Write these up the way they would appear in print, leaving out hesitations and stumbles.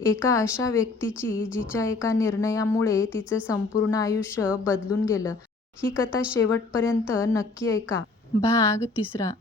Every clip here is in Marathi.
एका अशा व्यक्तीची जिच्या एका निर्णयामुळे तिचं संपूर्ण आयुष्य बदलून गेलं. ही कथा शेवटपर्यंत नक्की ऐका. भाग 3.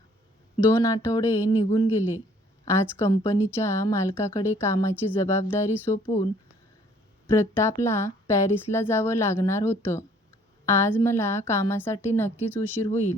2 आठवडे निघून गेले. आज कंपनीच्या मालकाकडे कामाची जबाबदारी सोपवून प्रतापला पॅरिसला जावं लागणार होतं. आज मला कामासाठी नक्कीच उशीर होईल,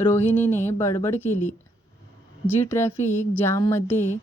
रोहिणीने बडबड केली, जी ट्रॅफिक जाममध्ये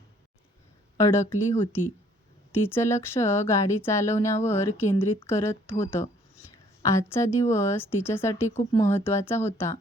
अडकली होती. तिचं लक्ष गाडी चालवण्यावर केंद्रित करत होतं. आजचा दिवस तिच्यासाठी खूप महत्त्वाचा होता.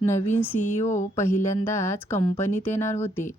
नवीन CEO पहिल्यांदाच कंपनीत येणार होते.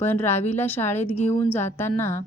पण रावीला शाळेत घेऊन जाताना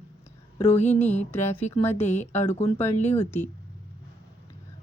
रोहिणी ट्रॅफिकमध्ये अडकून पडली होती.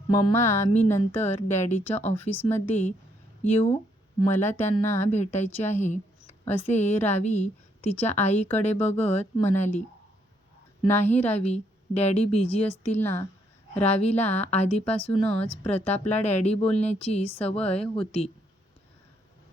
मम्मा, मी नंतर डॅडीच्या ऑफिसमध्ये येऊ? मला त्यांना भेटायचे आहे, असे रावी तिच्या आईकडे बघत म्हणाली. नाही रावी, डॅडी बिझी असतील ना. रावीला आधीपासूनच प्रतापला डॅडी बोलण्याची सवय होती.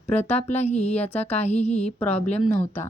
प्रतापलाही याचा काहीही प्रॉब्लेम नव्हता.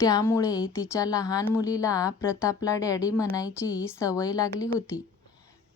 त्यामुळे तिच्या लहान मुलीला प्रतापला डॅडी म्हणायची सवय लागली होती.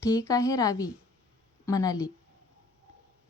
ठीक आहे रावी, म्हणाली.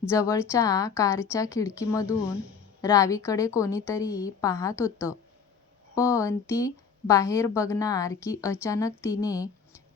जवळच्या कारच्या खिडकीमधून रावीकडे कोणीतरी पाहत होतं. पण ती बाहेर बघणार की अचानक तिने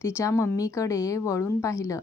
तिच्या मम्मीकडे वळून पाहिलं.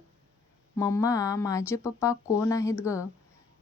मम्मा, माझे पप्पा कोण आहेत गं?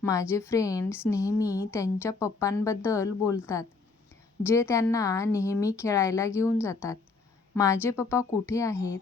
माझे फ्रेंड्स नेहमी त्यांच्या पप्पांबद्दल बोलतात, जे त्यांना नेहमी खेळायला घेऊन जातात. माझे पप्पा कुठे आहेत?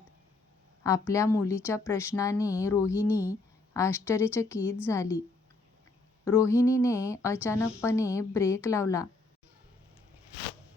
आपल्या मुलीच्या प्रश्नाने रोहिणी आश्चर्यचकित झाली. रोहिणीने अचानकपणे ब्रेक लावला.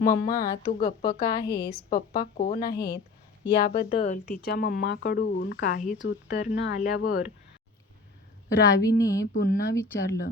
मम्मा, तू गप्प का आहेस? पप्पा कोण आहेत? याबद्दल तिच्या मम्माकडून काहीच उत्तर न आल्यावर रावीने पुन्हा विचारलं.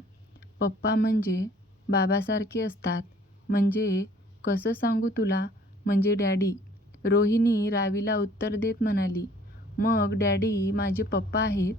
पप्पा म्हणजे बाबासारखे असतात. म्हणजे कसं सांगू तुला? म्हणजे डॅडी, रोहिणी रावीला उत्तर देत म्हणाली. मग डॅडी माझे पप्पा आहेत?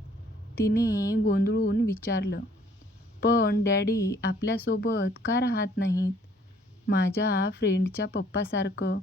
तिने गोंधळून विचारलं. पण डॅडी आपल्यासोबत का राहत नाहीत? माझ्या फ्रेंडच्या पप्पासारखं,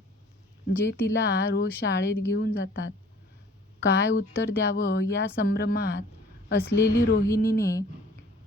जे तिला रोज शाळेत घेऊन जातात. काय उत्तर द्यावं या संभ्रमात असलेली रोहिणीने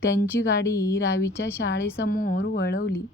त्यांची गाडी रावीच्या शाळेसमोर वळवली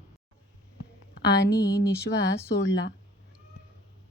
आणि निश्वास सोडला.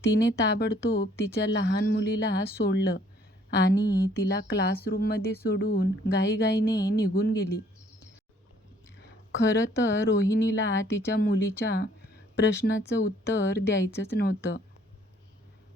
तिने ताबडतोब तिच्या लहान मुलीला सोडलं आणि तिला क्लासरूममध्ये सोडून घाईघाईने निघून गेली. खरं तर रोहिणीला तिच्या मुलीच्या प्रश्नाचं उत्तर द्यायचंच नव्हतं.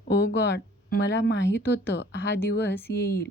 ओ गॉड, मला माहीत होतं हा दिवस येईल,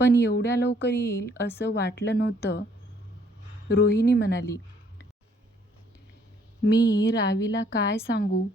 पण एवढ्या लवकर येईल असं वाटलं नव्हतं, रोहिणी म्हणाली. मी रावीला काय सांगू?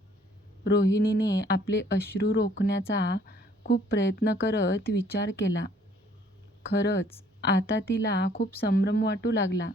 रोहिणीने आपले अश्रू रोखण्याचा खूप प्रयत्न करत विचार केला. खरंच आता तिला खूप संभ्रम वाटू लागला.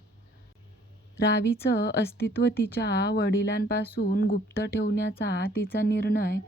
रावीचं अस्तित्व तिच्या वडिलांपासून गुप्त ठेवण्याचा तिचा निर्णय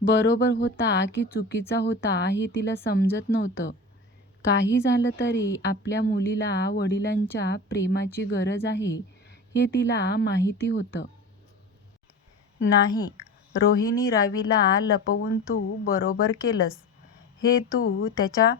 बरोबर होता की चुकीचा होता हे तिला समजत नव्हतं. काही झालं तरी आपल्या मुलीला वडिलांच्या प्रेमाची गरज आहे हे तिला माहिती होतं. नाही रोहिणी, रावीला लपवून तू बरोबर केलंस. हे तू त्याच्या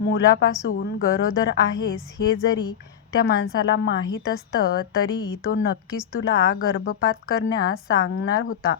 मुलापासून गरोदर आहेस हे जरी त्या माणसाला माहीत असतं तरी तो नक्कीच तुला गर्भपात करण्यास सांगणार होता,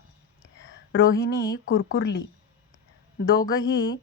रोहिणी कुरकुरली. दोघंही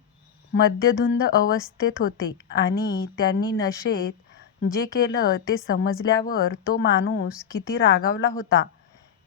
मद्यधुंद अवस्थेत होते आणि त्यांनी नशेत जे केलं ते समजल्यावर तो माणूस किती रागावला होता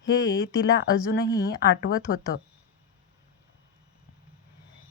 हे तिला अजूनही आठवत होतं.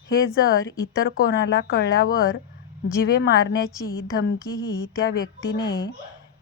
हे जर इतर कोणाला कळल्यावर जीवे मारण्याची धमकीही त्या व्यक्तीने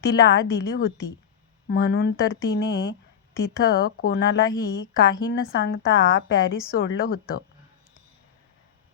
तिला दिली होती. म्हणून तर तिने तिथं कोणालाही काही न सांगता पॅरिस सोडलं होतं.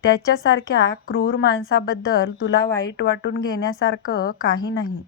त्याच्यासारख्या क्रूर माणसाबद्दल तुला वाईट वाटून घेण्यासारखं काही नाही.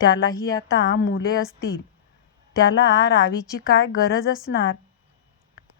त्यालाही आता मुले असतील. त्याला रावीची काय गरज असणार?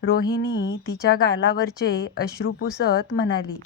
रोहिणी तिच्या गालावरचे अश्रू पुसत म्हणाली.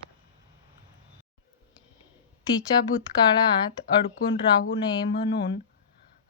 तिच्या भूतकाळात अडकून राहू नये म्हणून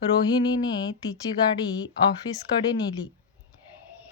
रोहिणीने तिची गाडी ऑफिसकडे नेली.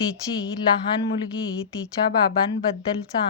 तिची लहान मुलगी तिच्या बाबांबद्दलचा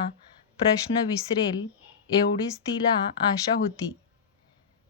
प्रश्न विसरेल एवढीच तिला आशा होती.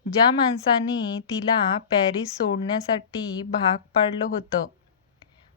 ज्या माणसाने तिला पॅरिस सोडण्यासाठी भाग पाडलं होतं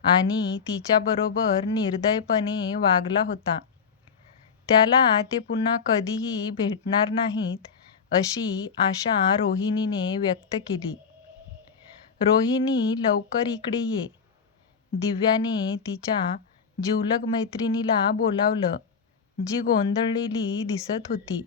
आणि तिच्याबरोबर निर्दयपणे वागला होता, त्याला ते पुन्हा कधीही भेटणार नाहीत अशी आशा रोहिणीने व्यक्त केली. रोहिणी, लवकर इकडे ये. दिव्याने तिच्या जिवलग मैत्रिणीला बोलावलं, जी गोंधळलेली दिसत होती.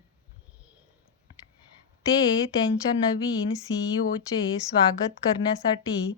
ते त्यांच्या नवीन सीईओचे स्वागत करण्यासाठी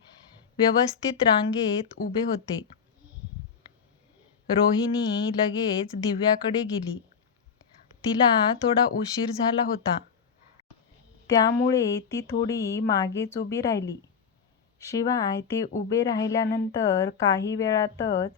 व्यवस्थित रांगेत उभे होते. रोहिणी लगेच दिव्याकडे गेली. तिला थोडा उशीर झाला होता, त्यामुळे ती थोडी मागेच उभी राहिली. शिवाय ते उभे राहिल्यानंतर काही वेळातच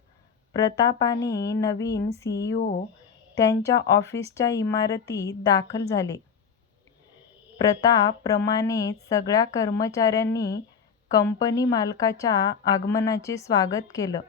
प्रताप आणि नवीन सीईओ त्यांच्या ऑफिसच्या इमारतीत दाखल झाले. प्रताप प्रमाणेच सगळ्या कर्मचाऱ्यांनी कंपनी मालकाच्या आगमनाचे स्वागत केलं.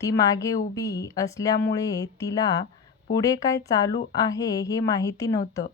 ती मागे उभी असल्यामुळे तिला पुढे काय चालू आहे हे माहिती नव्हतं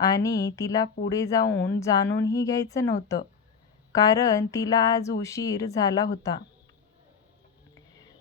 आणि तिला पुढे जाऊन जाणूनही घ्यायचं नव्हतं, कारण तिला आज उशीर झाला होता.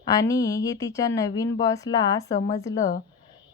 आणि हे तिच्या नवीन बॉसला समजलं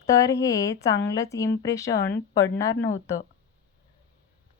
तर हे चांगलंच इम्प्रेशन पडणार नव्हतं.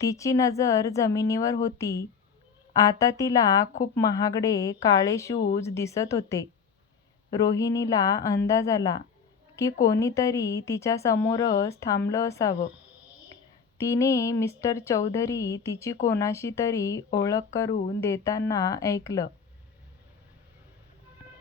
तिची नजर जमिनीवर होती. आता तिला खूप महागडे काळे शूज दिसत होते. रोहिणीला अंदाज आला की कोणीतरी तिच्या समोरच थांबलं असावं. तिने मिस्टर चौधरी तिची कोणाशी तरी ओळख करून देताना ऐकलं.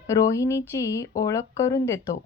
रोहिणीची ओळख करून देतो.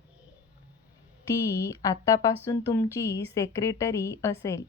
ती आत्तापासून तुमची सेक्रेटरी असेल.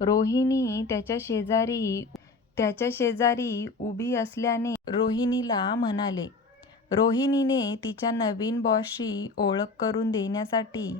रोहिणी त्याच्या शेजारी उभी असल्याने रोहिणीला म्हणाले. रोहिणीने तिच्या नवीन बॉसशी ओळख करून देण्यासाठी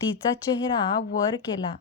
तिचा चेहरा वर केला.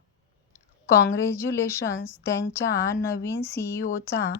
कॉंग्रॅच्युलेशन्स. त्यांच्या नवीन सीईओचा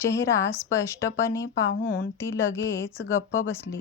चेहरा स्पष्टपणे पाहून ती लगेच गप्प बसली.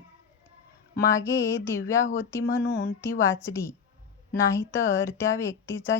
मागे दिव्या होती म्हणून ती वाचली, नाहीतर त्या व्यक्तीचा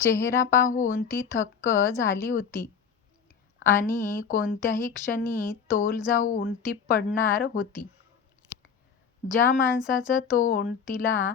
चेहरा पाहून ती थक्क झाली होती आणि कोणत्याही क्षणी तोल जाऊन ती पडणार होती. ज्या माणसाचं तोंड तिला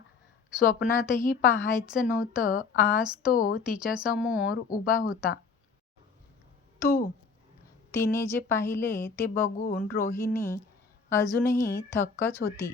स्वप्नातही पाहायचं नव्हतं, आज तो तिच्यासमोर उभा होता. तू. तिने जे पाहिले ते बघून रोहिणी अजूनही थक्कच होती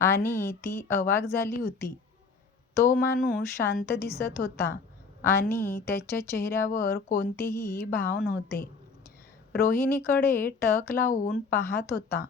आणि ती अवाक झाली होती. तो माणूस शांत दिसत होता आणि त्याच्या चेहऱ्यावर कोणतेही भाव नव्हते. रोहिणीकडे टक लावून पाहत होता,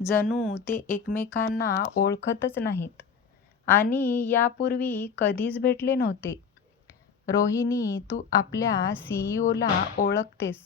जणू ते एकमेकांना ओळखतच नाहीत आणि यापूर्वी कधीच भेटले नव्हते. रोहिणी, तू आपल्या सीईओला ओळखतेस?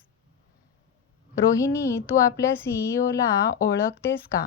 रोहिणी, तू आपल्या सीईओला ओळखतेस का?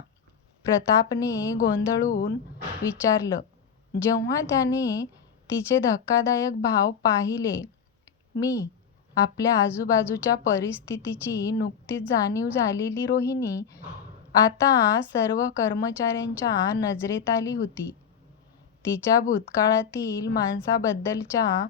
प्रतापने गोंधळून विचारलं, जेव्हा त्याने तिचे धक्कादायक भाव पाहिले. मी. आपल्या आजूबाजूच्या परिस्थितीची नुकतीच जाणीव झालेली रोहिणी आता सर्व कर्मचाऱ्यांच्या नजरेत आली होती. तिच्या भूतकाळातील माणसाबद्दलच्या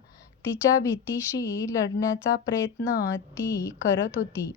तिच्या भीतीशी लढण्याचा प्रयत्न ती करत होती.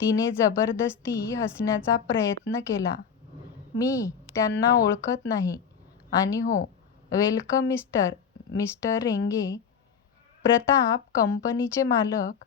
तिने जबरदस्ती हसण्याचा प्रयत्न केला. मी त्यांना ओळखत नाही. आणि हो, वेलकम मिस्टर रेंगे. प्रताप कंपनीचे मालक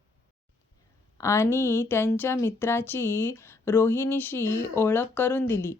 आणि त्यांच्या मित्राची रोहिणीशी ओळख करून दिली.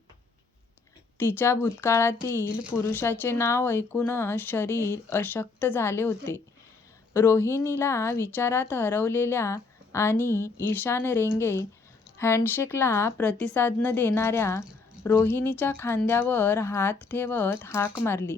तिच्या भूतकाळातील पुरुषाचे नाव ऐकूनच शरीर अशक्त झाले होते. रोहिणीला विचारात हरवलेल्या आणि ईशान रेंगे हँडशेकला प्रतिसाद न देणाऱ्या रोहिणीच्या खांद्यावर हात ठेवत हाक मारली.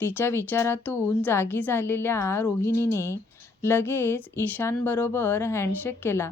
तिच्या विचारातून जागी झालेल्या रोहिणीने लगेच ईशानबरोबर हँडशेक केला.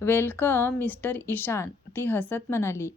वेलकम मिस्टर ईशान, ती हसत म्हणाली.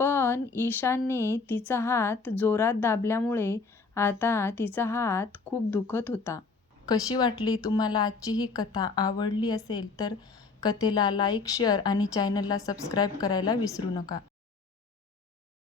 पण ईशानने तिचा हात जोरात दाबल्यामुळे आता तिचा हात खूप दुखत होता. कशी वाटली तुम्हाला आजची ही कथा? आवडली असेल तर कथेला लाईक, शेअर आणि चॅनलला सबस्क्राईब करायला विसरू नका.